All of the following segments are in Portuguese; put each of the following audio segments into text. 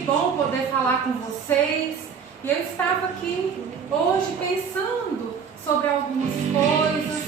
Que bom poder falar com vocês. E eu estava aqui hoje pensando sobre algumas coisas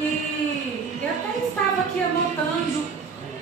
e eu até estava aqui anotando.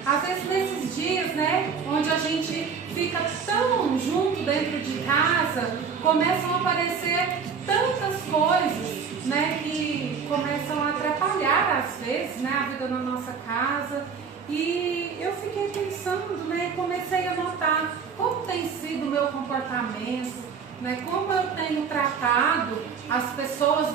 Às vezes nesses dias, né, onde a gente fica tão junto dentro de casa, começam a aparecer tantas coisas, né, que começam a atrapalhar às vezes, né, a vida na nossa casa. E eu fiquei pensando, né, comecei a notar como tem sido o meu comportamento, né, como eu tenho tratado as pessoas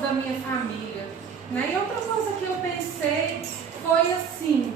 da minha família, né. E outra coisa que eu pensei foi assim,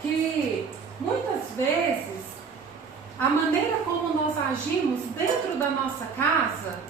que muitas vezes a maneira como nós agimos dentro da nossa casa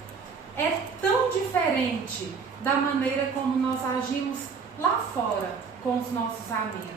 é tão diferente da maneira como nós agimos lá fora com os nossos amigos.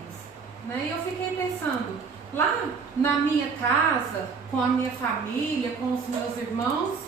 E eu fiquei pensando, lá na minha casa, com a minha família, com os meus irmãos,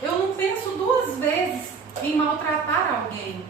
eu não penso duas vezes em maltratar alguém.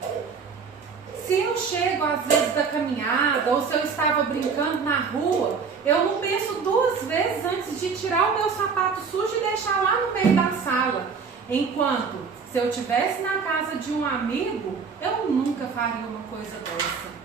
Se eu chego às vezes da caminhada, ou se eu estava brincando na rua, eu não penso duas vezes antes de tirar o meu sapato sujo e deixar lá no meio da sala. Enquanto, se eu estivesse na casa de um amigo, eu nunca faria uma coisa dessa.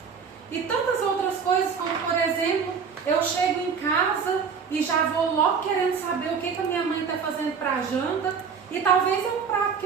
E tantas outras coisas, como por exemplo, eu chego em casa e já vou logo querendo saber o que a minha mãe está fazendo para a janta. E talvez é um prato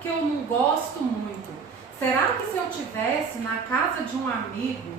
que eu não gosto muito. Será que se eu estivesse na casa de um amigo,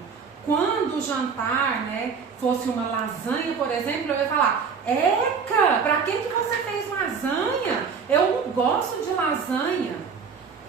quando o jantar, né, fosse uma lasanha, por exemplo, eu ia falar: Eca, para que você fez lasanha? Eu não gosto de lasanha.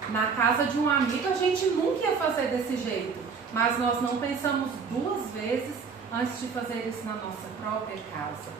Na casa de um amigo a gente nunca ia fazer desse jeito. Mas nós não pensamos duas vezes antes de fazer isso na nossa própria casa.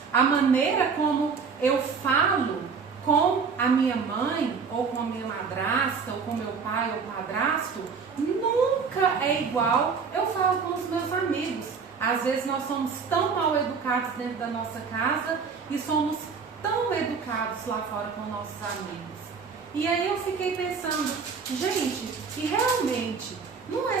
A maneira como eu falo com a minha mãe, ou com a minha madrasta, ou com meu pai ou padrasto, nunca é igual eu falo com os meus amigos. Às vezes nós somos tão mal educados dentro da nossa casa e somos tão educados lá fora com nossos amigos. E aí eu fiquei pensando, gente, e realmente não é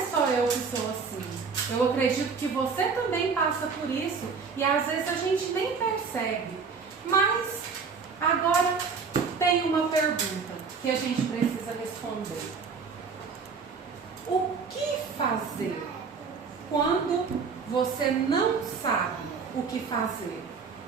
só eu que sou assim. Eu acredito que você também passa por isso e às vezes a gente nem percebe. Mas agora tem uma pergunta que a gente precisa responder. O que fazer quando você não sabe o que fazer?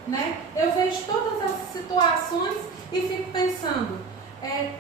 Né? Eu vejo todas as situações e fico pensando,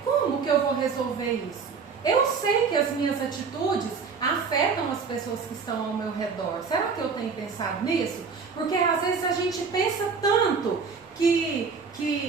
como que eu vou resolver isso? Eu sei que as minhas atitudes afetam as pessoas que estão ao meu redor. Será que eu tenho pensado nisso? Porque às vezes a gente pensa tanto que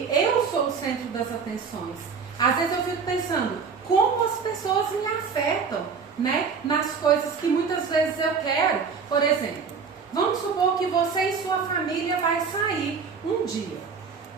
eu sou o centro das atenções. Às vezes eu fico pensando como as pessoas me afetam, né, nas coisas que muitas vezes eu quero. Por exemplo, vamos supor que você e sua família vai sair um dia.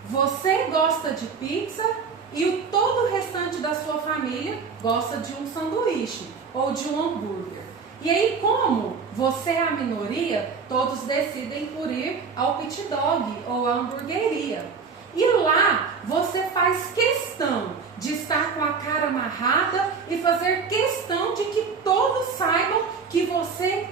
Você gosta de pizza e todo o restante da sua família gosta de um sanduíche ou de um hambúrguer. E aí, como você é a minoria, todos decidem por ir ao pit dog ou à hamburgueria. E lá você faz questão de estar com a cara amarrada e fazer questão de que todos saibam que você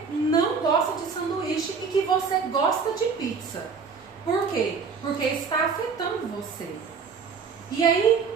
não gosta de sanduíche e que você gosta de pizza. Por quê? Porque está afetando você. E aí,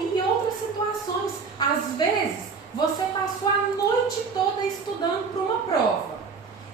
em outras situações, às vezes, você passou a noite toda estudando para uma prova.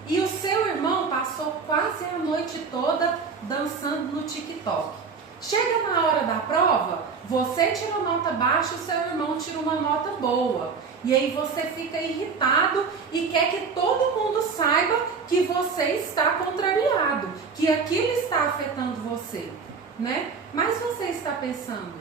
E o seu irmão passou quase a noite toda dançando no TikTok. Chega na hora da prova, você tira nota baixa e o seu irmão tira uma nota boa. E aí você fica irritado e quer que todo mundo saiba que você está contrariado, que aquilo está afetando você, né? Mas você está pensando,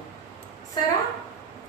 será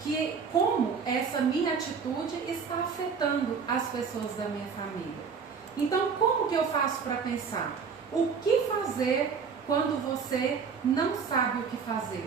que como essa minha atitude está afetando as pessoas da minha família? Então, como que eu faço para pensar? O que fazer quando você não sabe o que fazer?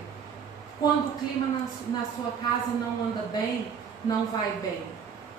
Quando o clima na sua casa não anda bem, não vai bem?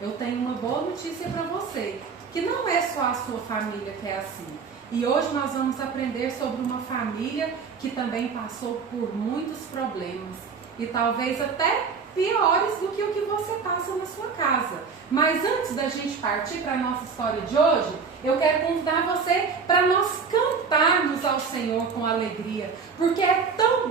Eu tenho uma boa notícia para você, que não é só a sua família que é assim. E hoje nós vamos aprender sobre uma família que também passou por muitos problemas. E talvez até piores do que o que você passa na sua casa. Mas antes da gente partir para a nossa história de hoje, eu quero convidar você para nós cantarmos ao Senhor com alegria, porque é tão tão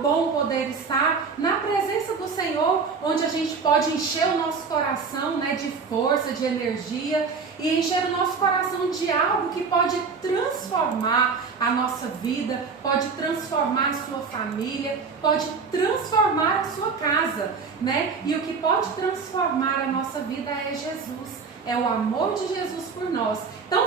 bom poder estar na presença do Senhor, onde a gente pode encher o nosso coração, né, de força, de energia, e encher o nosso coração de algo que pode transformar a nossa vida, pode transformar a sua família, pode transformar a sua casa, né? E o que pode transformar a nossa vida é Jesus. É o amor de Jesus por nós. Então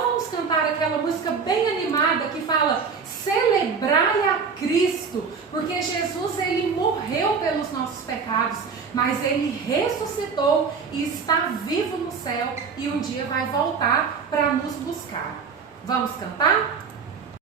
vamos cantar aquela música bem animada que fala: celebrai a Cristo, porque Jesus, ele morreu pelos nossos pecados, mas ele ressuscitou e está vivo no céu e um dia vai voltar para nos buscar. Vamos cantar?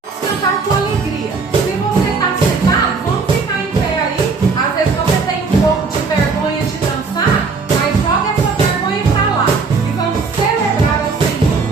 Vamos cantar com alegria. Se você está sentado, vamos ficar em pé aí. Às vezes você tem um pouco de vergonha de dançar, mas joga essa vergonha pra lá e vamos celebrar ao Senhor.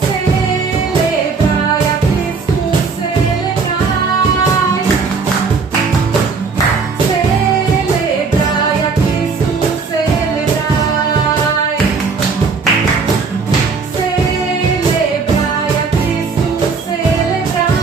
Celebrai a Cristo, celebrai. Celebrai a Cristo, celebrai. Celebrai a Cristo, celebrai.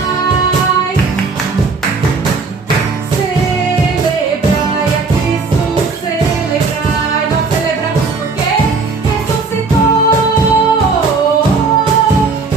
Celebrai a Cristo, celebrai. Nós celebramos porque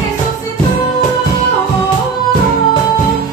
ressuscitou,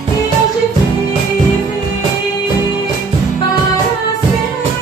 e hoje vive para sempre.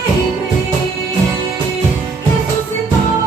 Ressuscitou,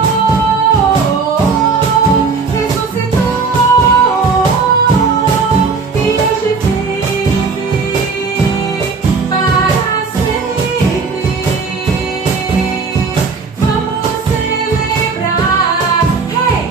e hoje vive para sempre. Vamos celebrar, hey,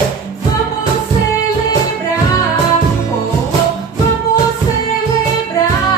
vamos celebrar, oh, vamos celebrar,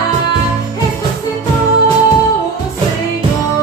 ressuscitou o Senhor.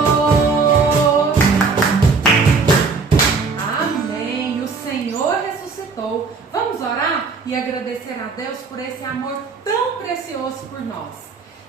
Amém, o Senhor ressuscitou. Vamos orar e agradecer a Deus por esse amor tão precioso por nós.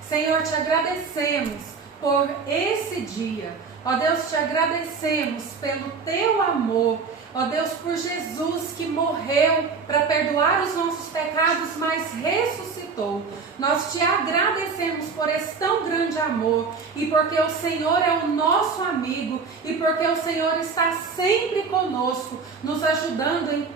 Senhor, te agradecemos por esse dia. Ó Deus, te agradecemos pelo teu amor. Ó Deus, por Jesus que morreu para perdoar os nossos pecados, mas ressuscitou. Nós te agradecemos por esse tão grande amor e porque o Senhor é o nosso amigo e porque o Senhor está sempre conosco, nos ajudando em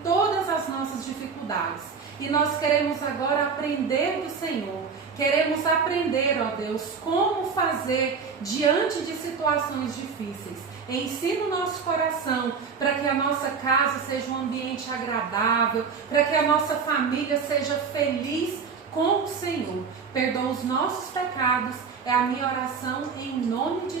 todas as nossas dificuldades. E nós queremos agora aprender do Senhor. Queremos aprender, ó Deus, como fazer diante de situações difíceis. Ensina o nosso coração para que a nossa casa seja um ambiente agradável, para que a nossa família seja feliz com o Senhor. Perdoa os nossos pecados, é a minha oração em nome de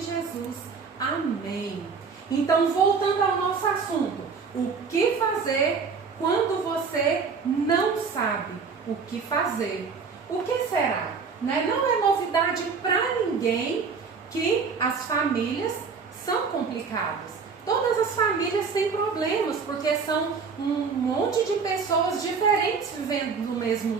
Jesus. Amém. Então, voltando ao nosso assunto, o que fazer quando você não sabe o que fazer? O que será? Né? Não é novidade para ninguém que as famílias são complicadas. Todas as famílias têm problemas, porque são um monte de pessoas diferentes vivendo no mesmo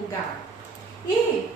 lugar. E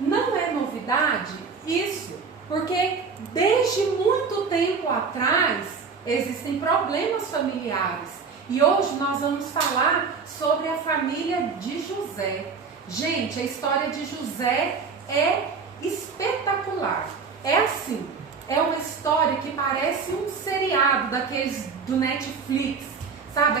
não é novidade isso, porque desde muito tempo atrás existem problemas familiares. E hoje nós vamos falar sobre a família de José. Gente, a história de José é espetacular. É assim, é uma história que parece um seriado daqueles do Netflix, sabe?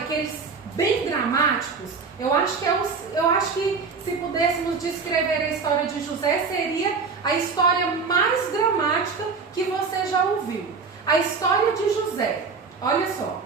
Aqueles bem dramáticos. Eu acho que se pudéssemos descrever a história de José, seria a história mais dramática que você já ouviu. A história de José, olha só,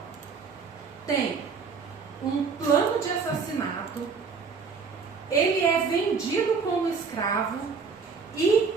tem um plano de assassinato, ele é vendido como escravo e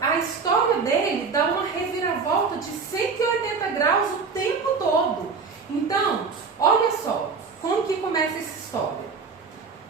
a história dele dá uma reviravolta de 180 graus o tempo todo. Então, olha só, como que começa essa história?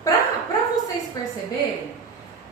Para vocês perceberem,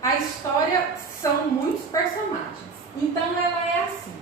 a história são muitos personagens. Então ela é assim.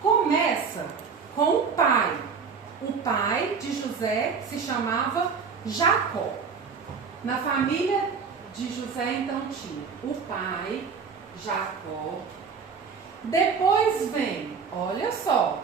Começa com o pai. O pai de José se chamava Jacó. Na família de José, então, tinha o pai, Jacó. Depois vem, olha só,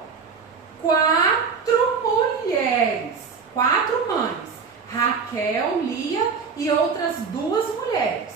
4 mulheres, 4 mães. Raquel, Lia e outras 2 mulheres.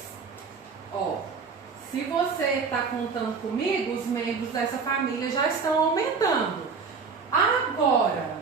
Ó, Se você está contando comigo, os membros dessa família já estão aumentando. Agora,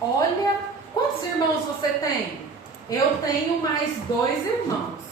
olha, quantos irmãos você tem? Eu tenho mais 2 irmãos.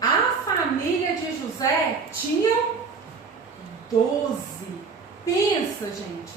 A família de José tinha 12. Pensa, gente,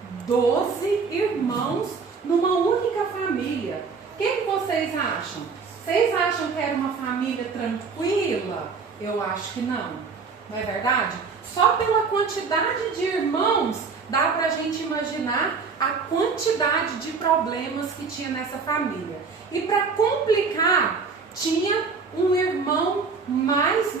12 irmãos numa única família. O que vocês acham? Vocês acham que era uma família tranquila? Eu acho que não. Não é verdade? Só pela quantidade de irmãos dá pra gente imaginar a quantidade de problemas que tinha nessa família. E para complicar, tinha um irmão mais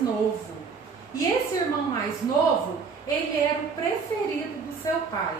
novo. E esse irmão mais novo, ele era o preferido do seu pai.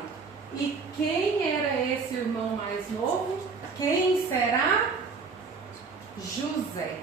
E quem era esse irmão mais novo? Quem será? José.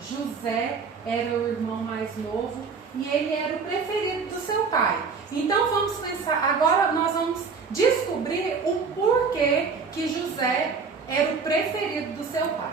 José era o irmão mais novo e ele era o preferido do seu pai. Então vamos pensar, agora nós vamos descobrir o porquê que José era o preferido do seu pai.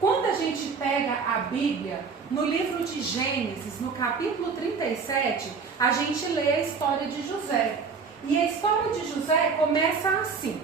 Quando a gente pega a Bíblia, no livro de Gênesis, no capítulo 37, a gente lê a história de José. E a história de José começa assim.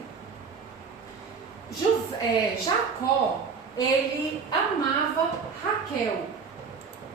Jacó, ele amava Raquel.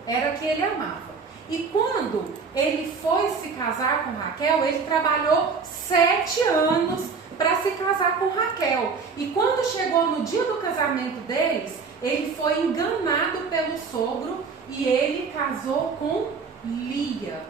Era que ele amava. E quando ele foi se casar com Raquel, ele trabalhou 7 anos para se casar com Raquel. E quando chegou no dia do casamento deles, ele foi enganado pelo sogro e ele casou com Lia.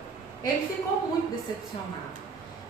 Ele ficou muito decepcionado.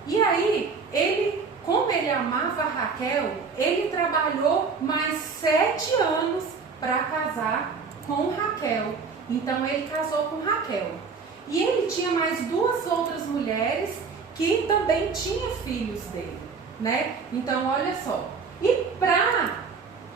E aí, como ele amava Raquel, ele trabalhou mais 7 anos para casar com Raquel. Então ele casou com Raquel. E ele tinha mais 2 outras mulheres que também tinham filhos dele, né? Então olha só. E para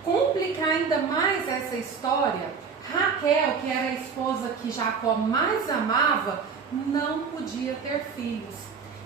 complicar ainda mais essa história, Raquel, que era a esposa que Jacó mais amava, não podia ter filhos.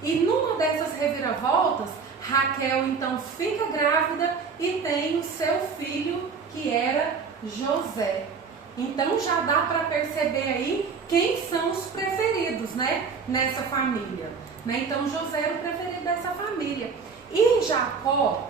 E numa dessas reviravoltas, Raquel então fica grávida e tem o seu filho, que era José. Então já dá para perceber aí quem são os preferidos, né, nessa família. Né? Então José era o preferido dessa família. E Jacó,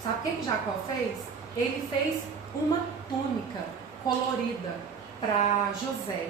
sabe o que Jacó fez? Ele fez uma túnica colorida para José.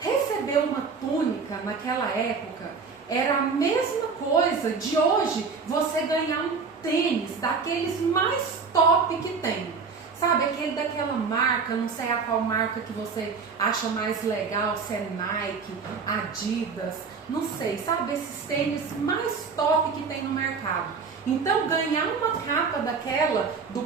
Receber uma túnica naquela época era a mesma coisa de hoje você ganhar um tênis daqueles mais top que tem. Sabe, aquele daquela marca, não sei a qual marca que você acha mais legal, se é Nike, Adidas, não sei, sabe, esses tênis mais top que tem no mercado. Então, ganhar uma capa daquela do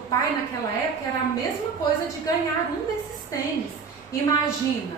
pai naquela época era a mesma coisa de ganhar um desses tênis. Imagina,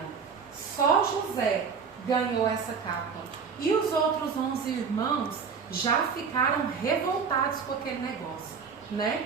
só José ganhou essa capa. E os outros 11 irmãos já ficaram revoltados com aquele negócio, né?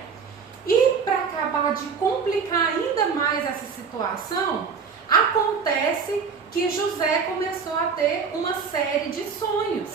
E para acabar de complicar ainda mais essa situação, acontece que José começou a ter uma série de sonhos.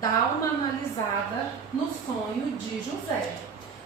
Dá uma analisada no sonho de José.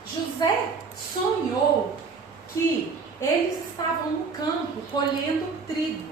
José sonhou que eles estavam no campo colhendo trigo,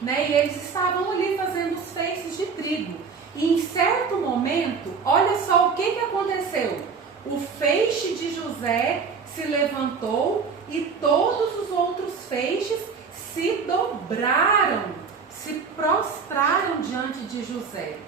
né? E eles estavam ali fazendo os feixes de trigo. E em certo momento, olha só o que aconteceu. O feixe de José se levantou e todos os outros feixes se dobraram, se prostraram diante de José.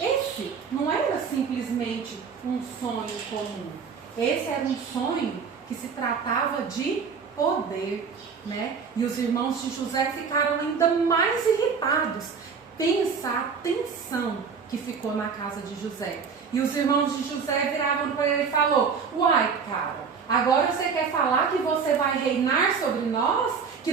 Esse não era simplesmente um sonho comum. Esse era um sonho que se tratava de poder, né? E os irmãos de José ficaram ainda mais irritados. Pensa a tensão que ficou na casa de José. E os irmãos de José viravam para ele e falou: uai, cara, agora você quer falar que você vai reinar sobre nós? Que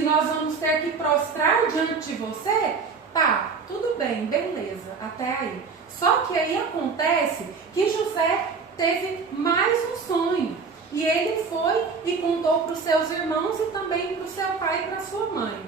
nós vamos ter que prostrar diante de você? Tá, tudo bem, beleza, até aí. Só que aí acontece que José teve mais um sonho. E ele foi e contou para os seus irmãos e também para o seu pai e para a sua mãe.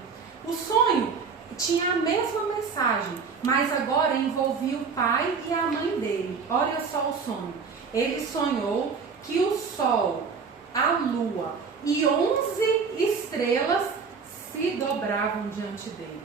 O sonho tinha a mesma mensagem, mas agora envolvia o pai e a mãe dele. Olha só o sonho. Ele sonhou que o sol, a lua e 11 estrelas se dobravam diante dele.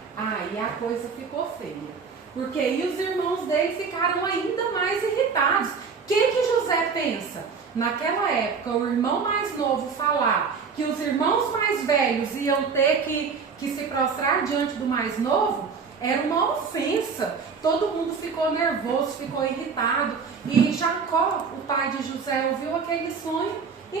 Aí a coisa ficou feia. Porque aí os irmãos dele ficaram ainda mais irritados. O que José pensa? Naquela época, o irmão mais novo falar que os irmãos mais velhos iam ter que se prostrar diante do mais novo, era uma ofensa. Todo mundo ficou nervoso, ficou irritado. E Jacó, o pai de José, ouviu aquele sonho e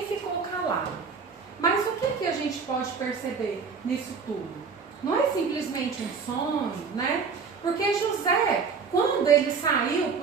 ficou calado. Mas o que a gente pode perceber nisso tudo? Não é simplesmente um sonho, né? Porque José, quando ele saiu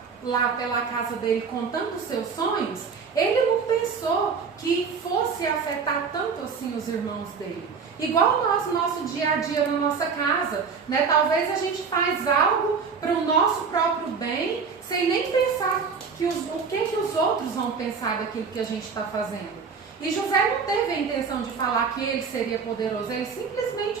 lá pela casa dele contando os seus sonhos, ele não pensou que fosse afetar tanto assim os irmãos dele. Igual nosso dia a dia na nossa casa, né? Talvez a gente faz algo para o nosso próprio bem, sem nem pensar o que os outros vão pensar daquilo que a gente está fazendo. E José não teve a intenção de falar que ele seria poderoso, ele simplesmente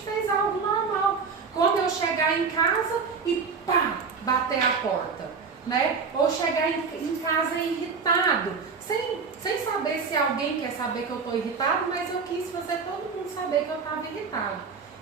fez algo normal. Quando eu chegar em casa e pá, bater a porta, né? Ou chegar em casa irritado, sem saber se alguém quer saber que eu estou irritado, mas eu quis fazer todo mundo saber que eu estava irritado.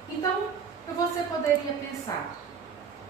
Então, você poderia pensar,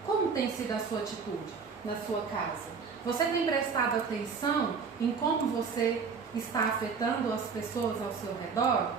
como tem sido a sua atitude na sua casa? Você tem prestado atenção em como você está afetando as pessoas ao seu redor?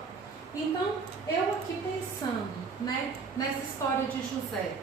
Então, eu aqui pensando, né, nessa história de José,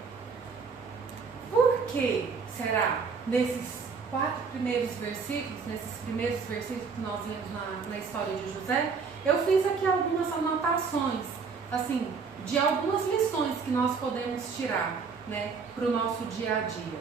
por que será nesses 4 primeiros versículos, nesses primeiros versículos que nós vimos na história de José, eu fiz aqui algumas anotações, assim, de algumas lições que nós podemos tirar, né, para o nosso dia a dia.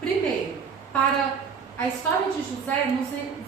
Primeiro, a história de José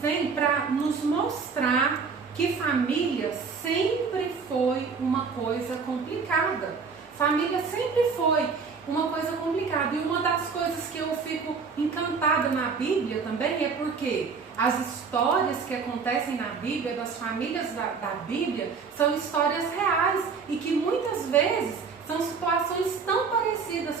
vem para nos mostrar que família sempre foi uma coisa complicada. Família sempre foi uma coisa complicada. E uma das coisas que eu fico encantada na Bíblia também é porque as histórias que acontecem na Bíblia, das famílias da Bíblia, são histórias reais e que muitas vezes são situações tão parecidas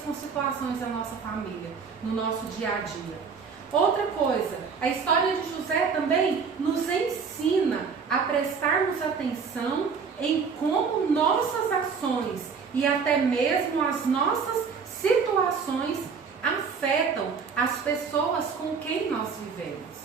com situações da nossa família, no nosso dia a dia. Outra coisa, a história de José também nos ensina a prestarmos atenção em como nossas ações e até mesmo as nossas situações afetam as pessoas com quem nós vivemos,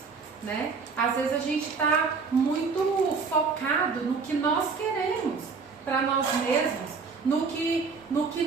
né? Às vezes a gente está muito focado no que nós queremos para nós mesmos, no que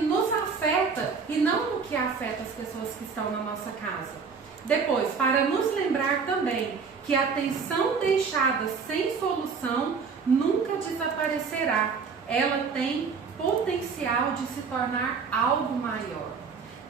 nos afeta e não no que afeta as pessoas que estão na nossa casa. Depois, para nos lembrar também que a tensão deixada sem solução nunca desaparecerá. Ela tem potencial de se tornar algo maior.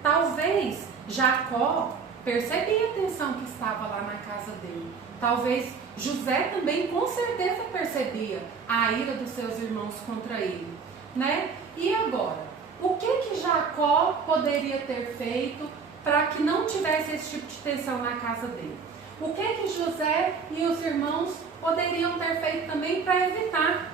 Talvez Jacó percebia a tensão que estava lá na casa dele. Talvez José também com certeza percebia a ira dos seus irmãos contra ele, né? E agora, o que Jacó poderia ter feito para que não tivesse esse tipo de tensão na casa dele? O que José e os irmãos poderiam ter feito também para evitar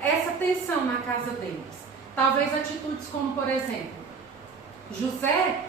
essa tensão na casa deles? Talvez atitudes como, por exemplo, José,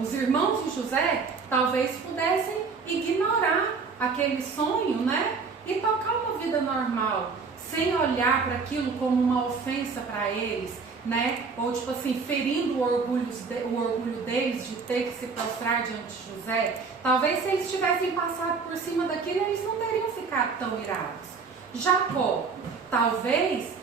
os irmãos de José talvez pudessem ignorar aquele sonho, né? E tocar uma vida normal, sem olhar para aquilo como uma ofensa para eles, né? Ou tipo assim, ferindo o orgulho deles de ter que se prostrar diante de José. Talvez se eles tivessem passado por cima daquilo, eles não teriam ficado tão irados. Jacó, talvez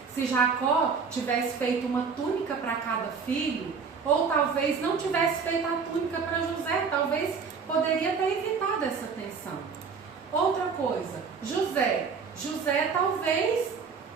se Jacó tivesse feito uma túnica para cada filho, ou talvez não tivesse feito a túnica para José, talvez poderia ter evitado essa tensão. Outra coisa, José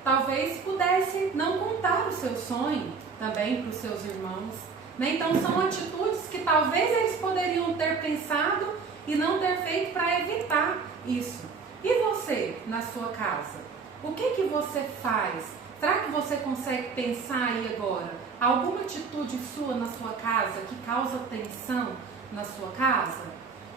talvez pudesse não contar o seu sonho também para os seus irmãos, né? Então são atitudes que talvez eles poderiam ter pensado e não ter feito para evitar isso. E você, na sua casa, o que você faz? Será que você consegue pensar aí agora alguma atitude sua na sua casa que causa tensão na sua casa?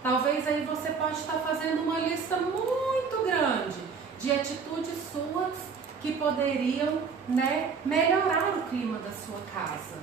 Talvez aí você pode estar fazendo uma lista muito grande de atitudes suas que poderiam, né, melhorar o clima da sua casa.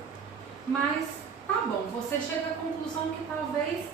Mas, tá bom, você chega à conclusão que talvez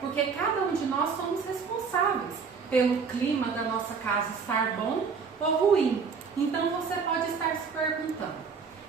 porque cada um de nós somos responsáveis pelo clima da nossa casa estar bom ou ruim. Então você pode estar se perguntando,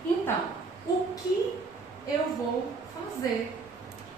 então, o que eu vou fazer.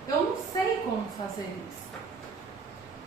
Eu não sei como fazer isso.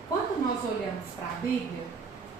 Quando nós olhamos para a Bíblia,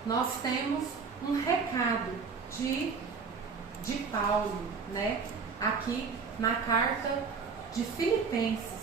nós temos um recado de Paulo, né? Aqui na carta de Filipenses.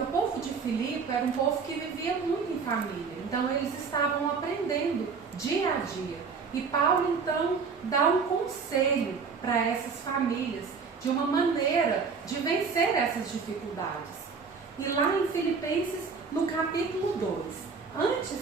O povo de Filipe era um povo que vivia muito em família, então eles estavam aprendendo dia a dia. E Paulo então dá um conselho para essas famílias, de uma maneira de vencer essas dificuldades. E lá em Filipenses, no capítulo 2, antes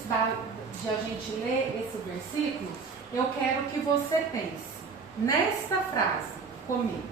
de a gente ler esse versículo, eu quero que você pense nesta frase comigo.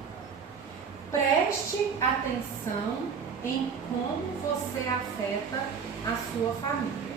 Preste atenção em como você afeta a sua família.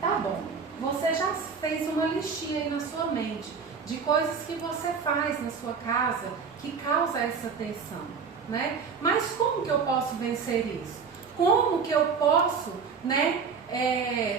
Tá bom, você já fez uma listinha aí na sua mente de coisas que você faz na sua casa que causa essa tensão, né? Mas como que eu posso vencer isso? Como que eu posso, né,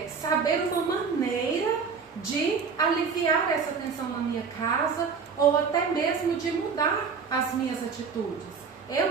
saber uma maneira de aliviar essa tensão na minha casa ou até mesmo de mudar as minhas atitudes?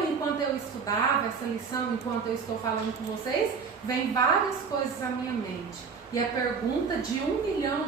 Enquanto eu estudava essa lição, enquanto eu estou falando com vocês, vem várias coisas à minha mente. E a pergunta de R$1 milhão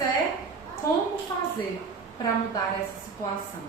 é como fazer para mudar essa situação?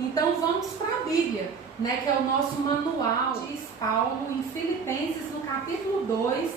Então vamos para a Bíblia, né, que é o nosso manual, diz Paulo em Filipenses, no capítulo 2,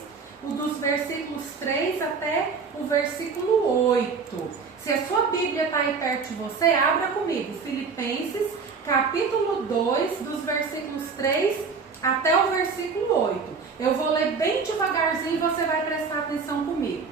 dos versículos 3 até o versículo 8. Se a sua Bíblia está aí perto de você, abra comigo, Filipenses, capítulo 2, dos versículos 3 até o versículo 8. Eu vou ler bem devagarzinho e você vai prestar atenção comigo.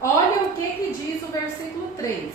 Olha o que diz o versículo 3.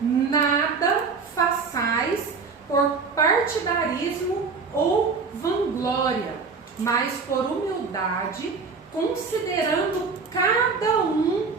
Nada façais por partidarismo ou vanglória, mas por humildade, considerando cada um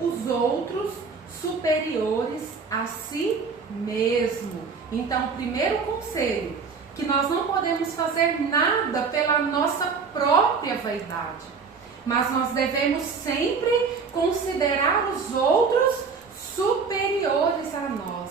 os outros superiores a si mesmo. Então, o primeiro conselho, que nós não podemos fazer nada pela nossa própria vaidade, mas nós devemos sempre considerar os outros superiores a nós.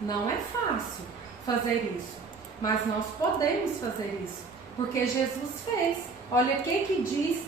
Não é fácil fazer isso, mas nós podemos fazer isso, porque Jesus fez. Olha o que diz,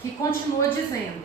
que continua dizendo,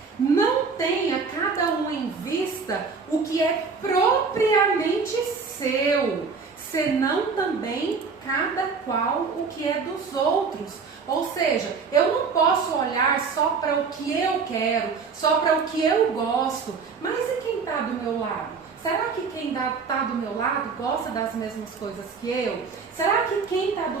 não tenha cada um em vista o que é propriamente seu, senão também cada qual o que é dos outros. Ou seja, eu não posso olhar só para o que eu quero, só para o que eu gosto, mas e quem está do meu lado? Será que quem está do meu lado gosta das mesmas coisas que eu? Será que quem está do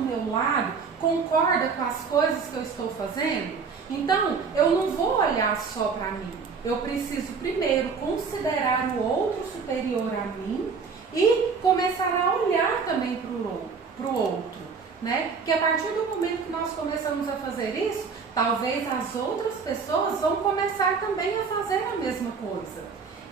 meu lado concorda com as coisas que eu estou fazendo? Então, eu não vou olhar só para mim. Eu preciso primeiro considerar o outro superior a mim e começar a olhar também para o outro, né? Porque a partir do momento que nós começamos a fazer isso, talvez as outras pessoas vão começar também a fazer a mesma coisa.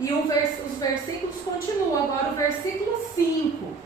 E os versículos continuam. Agora o versículo 5.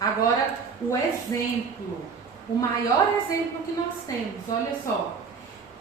Agora o exemplo. O maior exemplo que nós temos. Olha só.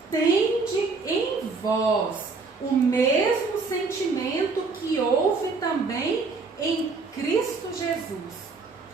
Tende em vós o mesmo sentimento que houve também em Cristo Jesus.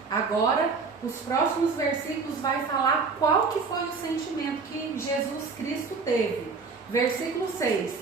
Agora, os próximos versículos vai falar qual que foi o sentimento que Jesus Cristo teve. Versículo 6.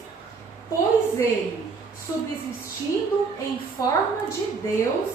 Pois ele, subsistindo em forma de Deus,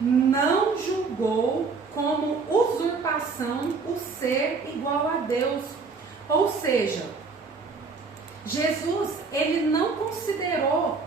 não julgou como usurpação o ser igual a Deus. Ou seja, Jesus, ele não considerou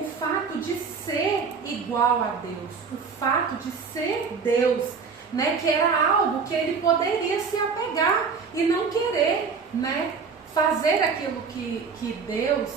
o fato de ser igual a Deus, o fato de ser Deus, né, que era algo que ele poderia se apegar e não querer, né, fazer aquilo que Deus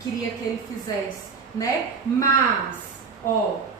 queria que ele fizesse, né? Mas,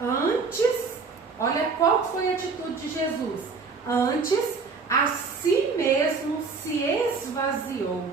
antes, olha qual foi a atitude de Jesus. Antes, a si mesmo se esvaziou,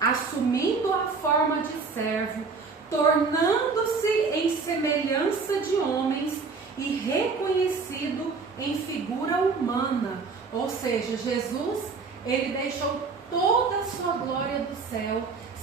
assumindo a forma de servo, tornando-se em semelhança de homens e reconhecido em figura humana. Ou seja, Jesus, ele deixou toda a sua glória do céu,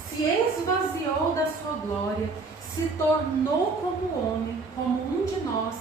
se esvaziou da sua glória, se tornou como homem, como um de nós,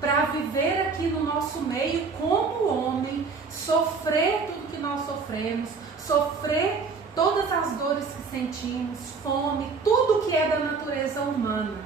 para viver aqui no nosso meio como homem, sofrer tudo que nós sofremos, sofrer todas as dores que sentimos, fome, tudo que é da natureza humana.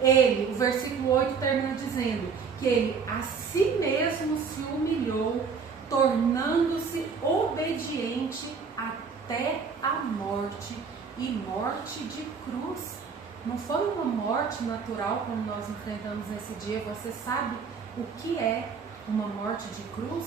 Ele, o versículo 8 termina dizendo que ele a si mesmo se humilhou, tornando-se obediente até a morte, e morte de cruz. Não foi uma morte natural como nós enfrentamos nesse dia. Você sabe o que é uma morte de cruz?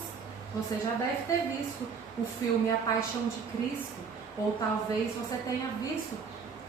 Você já deve ter visto o filme A Paixão de Cristo, ou talvez você tenha visto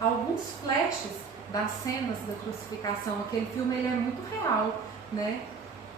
alguns flashes das cenas da crucificação. Aquele filme ele é muito real, né?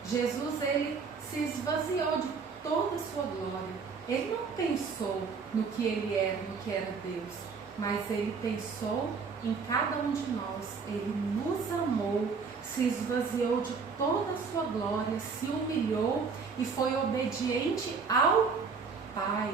Jesus ele se esvaziou de toda a sua glória. Ele não pensou no que ele era, no que era Deus, mas ele pensou em cada um de nós. Ele nos amou, se esvaziou de toda a sua glória, se humilhou e foi obediente ao Pai.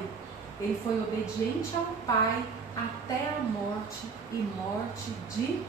Ele foi obediente ao Pai até a morte, e morte de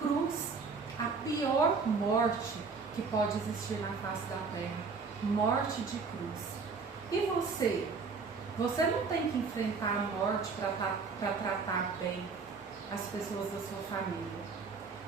cruz. A pior morte que pode existir na face da terra. Morte de cruz. E você? Você não tem que enfrentar a morte para tratar bem as pessoas da sua família.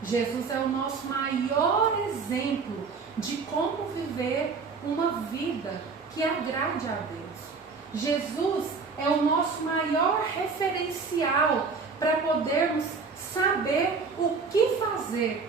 Jesus é o nosso maior exemplo de como viver uma vida que agrade a Deus. Jesus é o nosso maior referencial para podermos saber o que fazer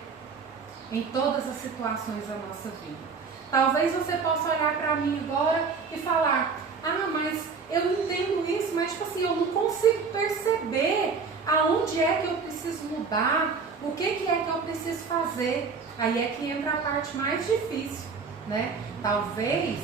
em todas as situações da nossa vida. Talvez você possa olhar para mim agora e falar: ah, mas eu entendo isso, mas tipo assim, eu não consigo perceber aonde é que eu preciso mudar, o que é que eu preciso fazer. Aí é que entra a parte mais difícil, né? Talvez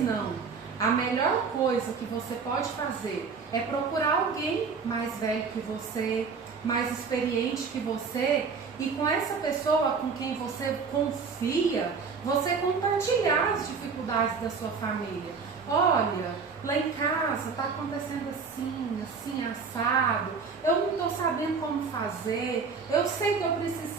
não. A melhor coisa que você pode fazer é procurar alguém mais velho que você, mais experiente que você, e com essa pessoa com quem você confia, você compartilhar as dificuldades da sua família. Olha, lá em casa está acontecendo assim, assim, assado, eu não estou sabendo como fazer, eu sei que eu preciso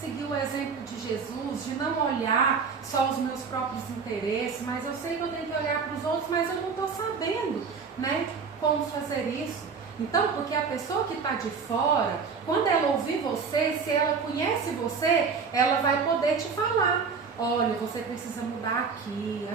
seguir o exemplo de Jesus, de não olhar só os meus próprios interesses, mas eu sei que eu tenho que olhar para os outros, mas eu não estou sabendo, né, como fazer isso. Então, porque a pessoa que está de fora, quando ela ouvir você, se ela conhece você, ela vai poder te falar: olha, você precisa mudar aqui,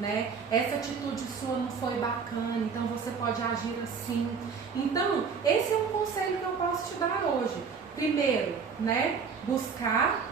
né? Essa atitude sua não foi bacana, então você pode agir assim. Então, esse é um conselho que eu posso te dar hoje. Primeiro, né? Buscar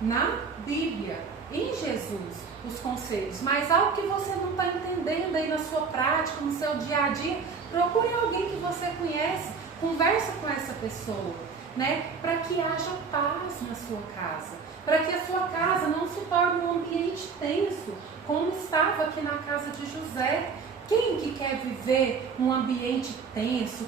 na Bíblia, em Jesus, os conselhos. Mas algo que você não está entendendo aí na sua prática, no seu dia a dia, procure alguém que você conhece, conversa com essa pessoa, né? Para que haja paz na sua casa. Para que a sua casa não se torne um ambiente tenso, como estava aqui na casa de José. Quem que quer viver um ambiente tenso,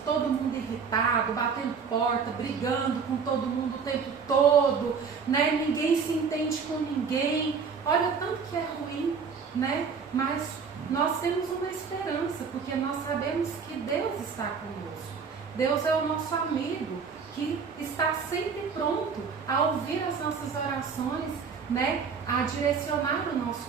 todo mundo irritado, batendo porta, brigando com todo mundo o tempo todo, né? Ninguém se entende com ninguém. Olha, tanto que é ruim, né? Mas nós temos uma esperança, porque nós sabemos que Deus está conosco. Deus é o nosso amigo, que está sempre pronto a ouvir as nossas orações, né? A direcionar o nosso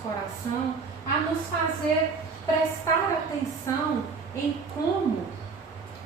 coração, a nos fazer prestar atenção em como,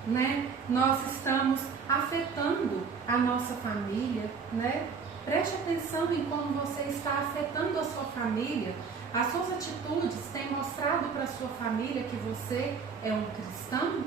né, nós estamos afetando a nossa família, né? Preste atenção em como você está afetando a sua família. As suas atitudes têm mostrado para a sua família que você é um cristão?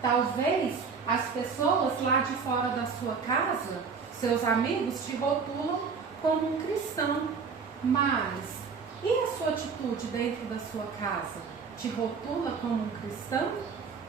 Talvez as pessoas lá de fora da sua casa, seus amigos, te rotulam como um cristão. Mas e a sua atitude dentro da sua casa? Te rotula como um cristão?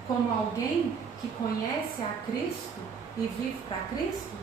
Como alguém que conhece a Cristo e vive para Cristo?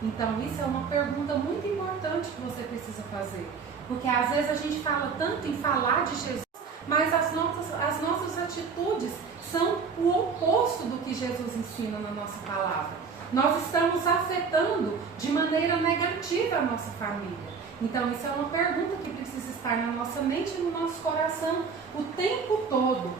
Então isso é uma pergunta muito importante que você precisa fazer. Porque às vezes a gente fala tanto em falar de Jesus, mas as nossas atitudes são o oposto do que Jesus ensina na nossa palavra. Nós estamos afetando de maneira negativa a nossa família. Então isso é uma pergunta que precisa estar na nossa mente e no nosso coração o tempo todo.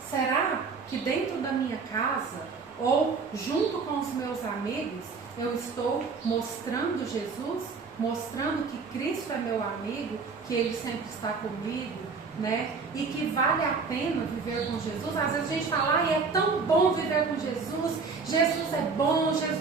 Será que dentro da minha casa ou junto com os meus amigos, eu estou mostrando Jesus, mostrando que Cristo é meu amigo, que Ele sempre está comigo, né? E que vale a pena viver com Jesus. Às vezes a gente fala, é tão bom viver com Jesus, Jesus é bom, Jesus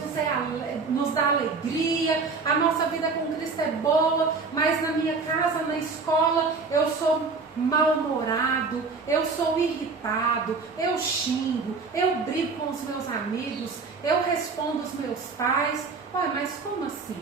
nos dá alegria, a nossa vida com Cristo é boa, mas na minha casa, na escola, eu sou mal-humorado, eu sou irritado, eu xingo, eu brigo com os meus amigos, eu respondo os meus pais. Ué, mas como assim?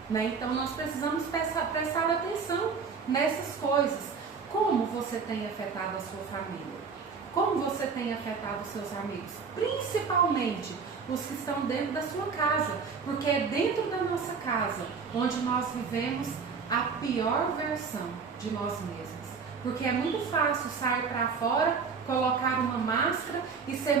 Né? Então nós precisamos prestar atenção nessas coisas. Como você tem afetado a sua família? Como você tem afetado os seus amigos? Principalmente os que estão dentro da sua casa, porque é dentro da nossa casa onde nós vivemos a pior versão de nós mesmos. Porque é muito fácil sair para fora, colocar uma máscara e ser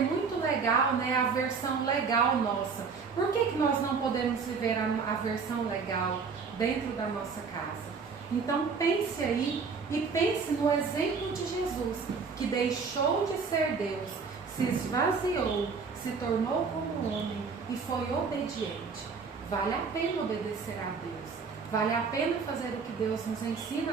muito legal, né? A versão legal nossa. Por que nós não podemos viver a versão legal dentro da nossa casa? Então pense aí e pense no exemplo de Jesus, que deixou de ser Deus, se esvaziou, se tornou como homem e foi obediente. Vale a pena obedecer a Deus, vale a pena fazer o que Deus nos ensina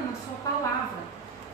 na sua palavra,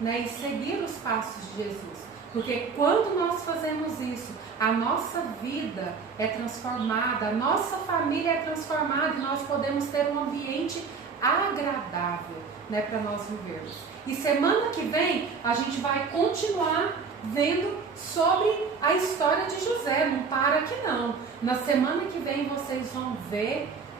né? E seguir os passos de Jesus. Porque quando nós fazemos isso, a nossa vida é transformada, a nossa família é transformada e nós podemos ter um ambiente agradável, né, para nós vivermos. E semana que vem a gente vai continuar vendo sobre a história de José. Não para aqui não. Na semana que vem vocês vão ver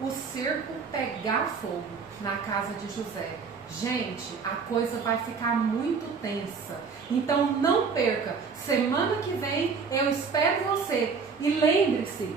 o circo pegar fogo na casa de José. Gente, a coisa vai ficar muito tensa. Então não perca. Semana que vem eu espero você. E lembre-se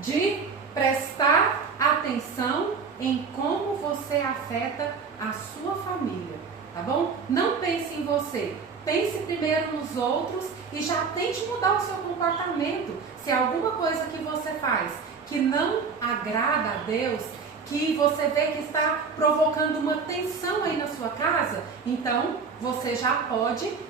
de prestar atenção em como você afeta a sua família, tá bom? Não pense em você. Pense primeiro nos outros e já tente mudar o seu comportamento. Se alguma coisa que você faz que não agrada a Deus, que você vê que está provocando uma tensão aí na sua casa, então você já pode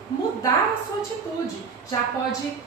mudar a sua atitude, já pode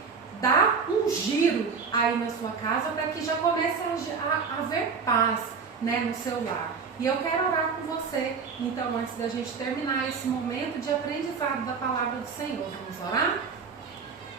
dar um giro aí na sua casa para que já comece a haver paz, né, no seu lar. E eu quero orar com você, então antes da gente terminar esse momento de aprendizado da palavra do Senhor, vamos orar?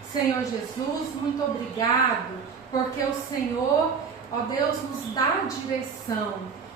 Senhor Jesus, muito obrigado, porque o Senhor, ó Deus, nos dá direção.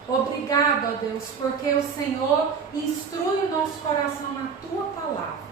Obrigado, ó Deus, porque o Senhor instrui o nosso coração na Tua palavra.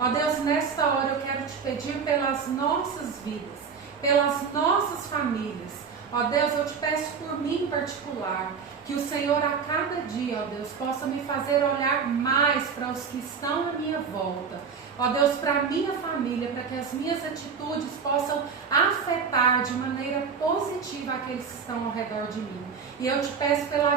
Ó Deus, nesta hora eu quero te pedir pelas nossas vidas, pelas nossas famílias. Ó Deus, eu te peço por mim em particular, que o Senhor a cada dia, ó Deus, possa me fazer olhar mais para os que estão à minha volta. Ó Deus, para a minha família, para que as minhas atitudes possam afetar de maneira positiva aqueles que estão ao redor de mim. E eu te peço pela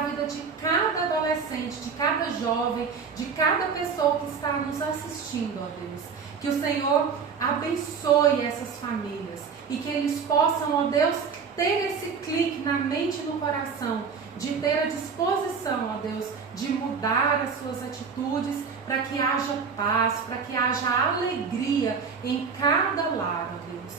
vida de cada adolescente, de cada jovem, de cada pessoa que está nos assistindo, ó Deus, que o Senhor abençoe essas famílias e que eles possam, ó Deus, ter esse clique na mente e no coração, de ter a disposição, ó Deus, de mudar as suas atitudes para que haja paz, para que haja alegria em cada lar, ó Deus.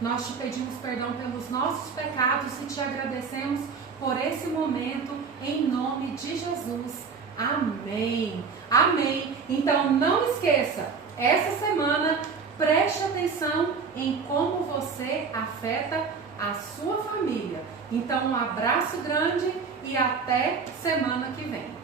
Nós te pedimos perdão pelos nossos pecados e te agradecemos por esse momento, em nome de Jesus. Amém. Amém. Então não esqueça, essa semana preste atenção em como você afeta a sua família. Então um abraço grande e até semana que vem.